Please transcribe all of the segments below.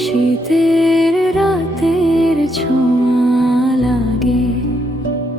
শীতের রাতের ছোঁয়া লাগে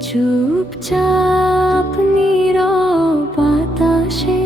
চুপচাপ নীরব বাতাসে,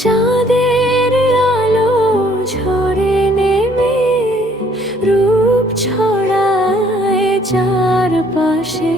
চাঁদের আলো ঝরে নেমে রূপ ছড়ায় চারপাশে।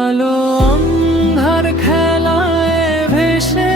আলো অন্ধার খেলায় ভেসে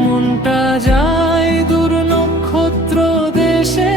মনটা যায় দূর নক্ষত্র দেশে।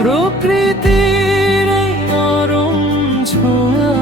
প্রকৃতির এই নরম ছোঁয়া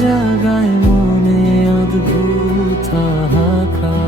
জাগায় মনে অদ্ভুত হাহাকার।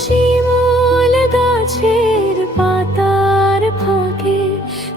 শিমুল গাছের পাতার ফাঁকে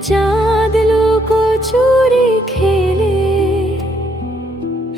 চাঁদ লুকোচুরি খেলে,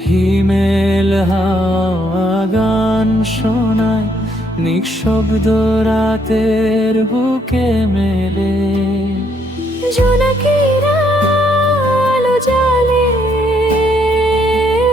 হিমেল হাওয়া গান শোনায় নিঃশব্দ রাতের বুকে মেলে। জোনাকিরা আলো জ্বালে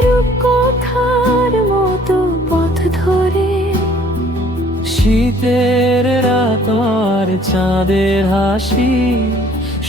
রূপকথার মতো পথ ধরে। শীতের রাত আর চাঁদের হাসি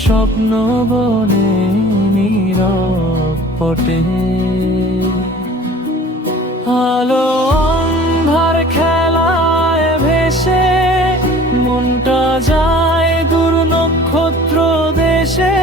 স্বপ্ন বনে নীরব পটে। আলো অন্ধার খেলায় ভেসে মনটা যায় দূর নক্ষত্র দেশে।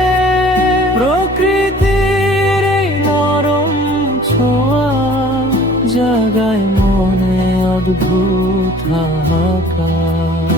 প্রকৃতির এই নরম ছোঁয়া জাগায় মনে অদ্ভুত হাহাকার।